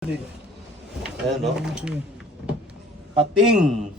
Ayan o. Pating.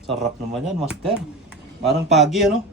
Sarap naman yan, master. Parang pagi ano.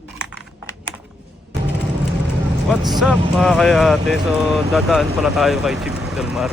What's up mga kayate? So dadaan pala tayo kay Chief Delmar.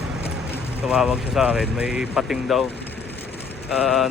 Tumawag siya sa akin, may pating daw.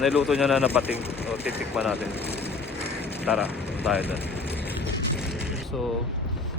Niluto niya na pating. So titikman natin. Tara, tayo doon. So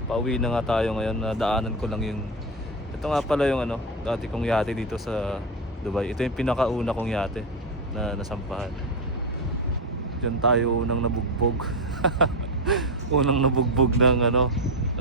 pauwi na nga tayo ngayon. Nadaanan ko lang yung ito nga pala yung dati kong yate dito sa Dubai. Ito yung pinakauna kong yate na nasampahan. Diyan tayo unang nabugbog. Unang nabugbog ng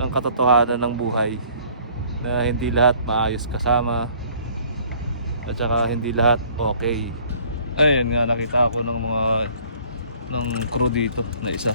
ng katotohanan ng buhay, na hindi lahat maayos kasama at saka hindi lahat okay. Ayun nga, nakita ako ng crew dito na isa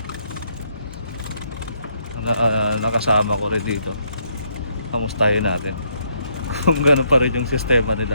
nakasama ko rin dito. Kamustahin natin kung gano'n pa rin yung sistema nila.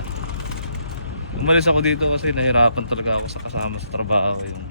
Umalis ako dito kasi nahirapan talaga ako sa kasama sa trabaho, yung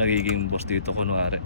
nagiging boss dito kunwari.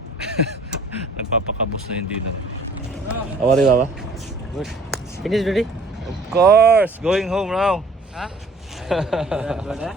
Nagpapakabos na hindi naman. How are you, Baba? Good. Finish ready? Of course! Going home now. Huh? Good, huh?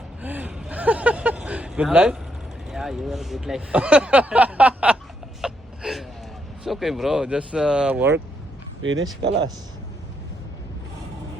Good life? Yeah, you have a good life. It's okay, bro. Just work. Finish, kalas.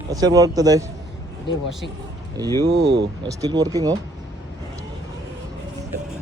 What's your work today? Today washing. You are still working, oh.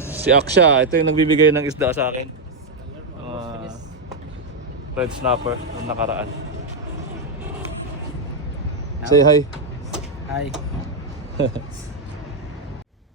Si Aksha, ito yung nagbibigay ng isda sa akin. Red snapper nung nakaraan. Say hi. Hi.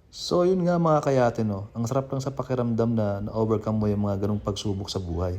So yun nga mga kayate no. Ang sarap lang sa pakiramdam na na-overcome mo yung mga ganong pagsubok sa buhay.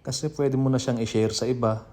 Kasi pwede mo na siyang i-share sa iba.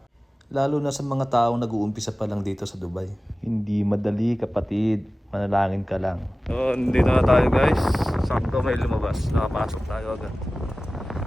Lalo na sa mga taong nag-uumpisa pa lang dito sa Dubai. Hindi madali kapatid. Manalangin ka lang. So, nandito na tayo guys. Sakto may lumabas. Nakapasok tayo agad.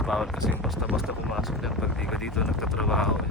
Bawal kasi basta-basta pumasok yan pag di ka dito nagtatrabaho eh.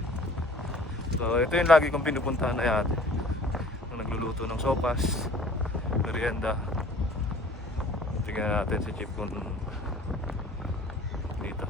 So ito yung lagi kong pinupuntahan na yate. Nung nagluluto ng sopas, merienda. Tingnan natin si Chief kung dito.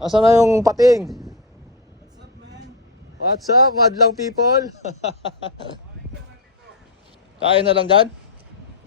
Asan na yung pating? What's up man? What's up, madlang people? Kain na lang dyan?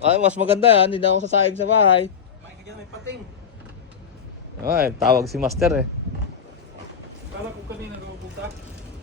Ay, mas maganda yan, hindi na ako sasayang sa bahay. May kagyan may pating. Ay, tawag si Master eh. Kala ko kanina pupunta.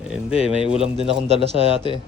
Hindi, may ulam din akong dala sa yate eh.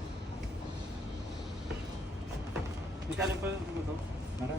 May kanin pa ito.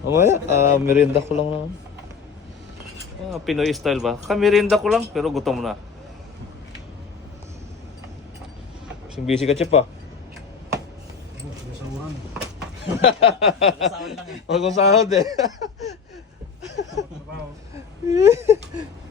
Mamaya, merienda ko lang naman. Pinoy style ba? Merienda ko lang, pero gutom na. Busy ka, Chip ah. Huwag sahod eh.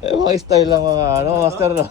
Mga style lang mga master no?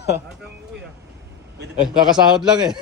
Eh, kakasahod lang eh.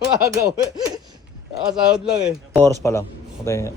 Maaga uwi. Kakasahod lang eh. Oras pa lang. Okay nga.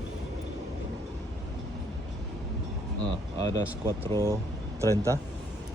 Alas 4:30.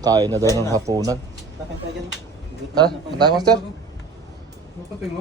Kain na daw ng hapunan. Kain tayo dyan. Ha? Tayo, master?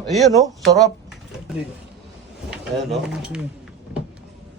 Ayun oh, sarap. Ayan o.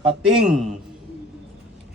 Pating.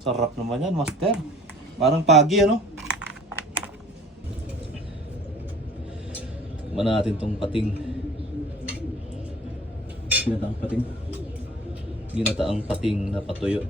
Sarap naman yan, master. Parang pagi ano. Tikman natin tong pating. Ginataang pating. Ginataang pating na patuyo.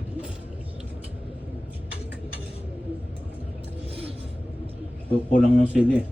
Kulang ng sili eh.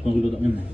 Pagluto yun eh.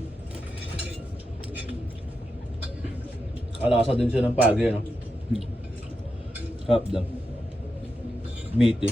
Kalasa din siya ng pagi ano. Sarap daw. Meaty.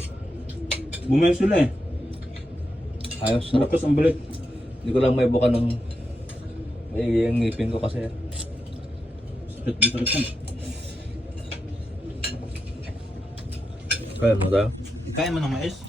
Bumaya sila eh. Ayos, sarap. Bukas ang balik. Hindi ko lang may buka ng may ngipin ko kasi. Sakit dito rin. Kaya mo tayo? Kaya mo ng mais?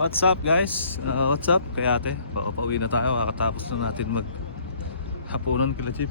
What's up guys? What's up? Kaya ate, pauwi na tayo. Kakatapos na natin maghapunan kila Chip.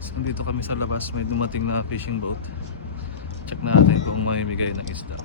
So, nandito kami sa labas, may dumating na fishing boat. Check natin kung mamimigay ng isda.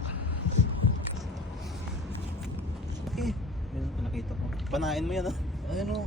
Nakita ko. Panain mo yan ah. Ayan o.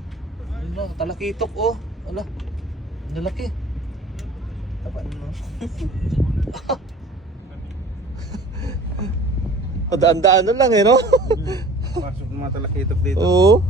Talakitok oh. Ala. Lalaki. Daan-daan na lang eh, no? Pasok ng mga talakitok dito. Oo.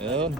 Ayun.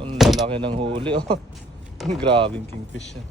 Ang lalaki ng huli, oh. Grabing kingfish yan.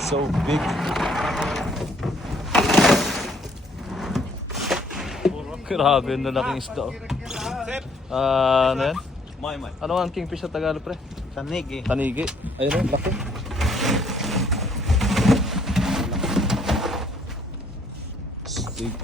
So big. Grabe yung lalaking isda, oh. Ano yan? Ano ang kingfish sa Tagalog, pre? Tanig eh. Tanigi. Ayun, oh, laki. Stick.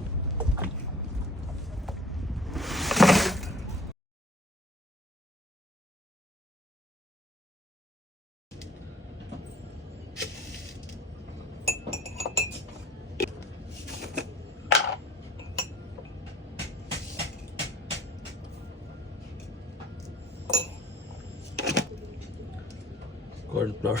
Corn flour.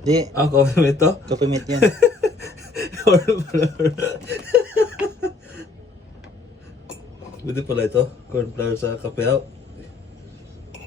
Di, Coffee mate to? kapimit yan. Corn flour. Pwede pala ito. Corn flour sa kapeaw.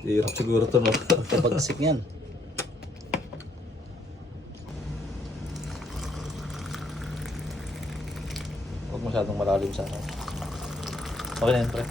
Hirap siguro ito, no? Kapagsik yan. Huwag masyadong malalim sa ano. Okay na yan, pre.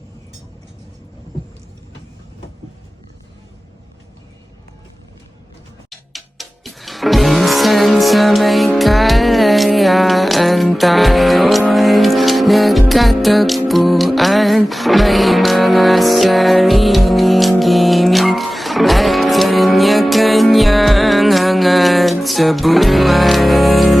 Minsan sa may kalayaan tayo'y nagkatagpuan. May mga sariling gimmick at kanya-kanyang hangad sa buhay.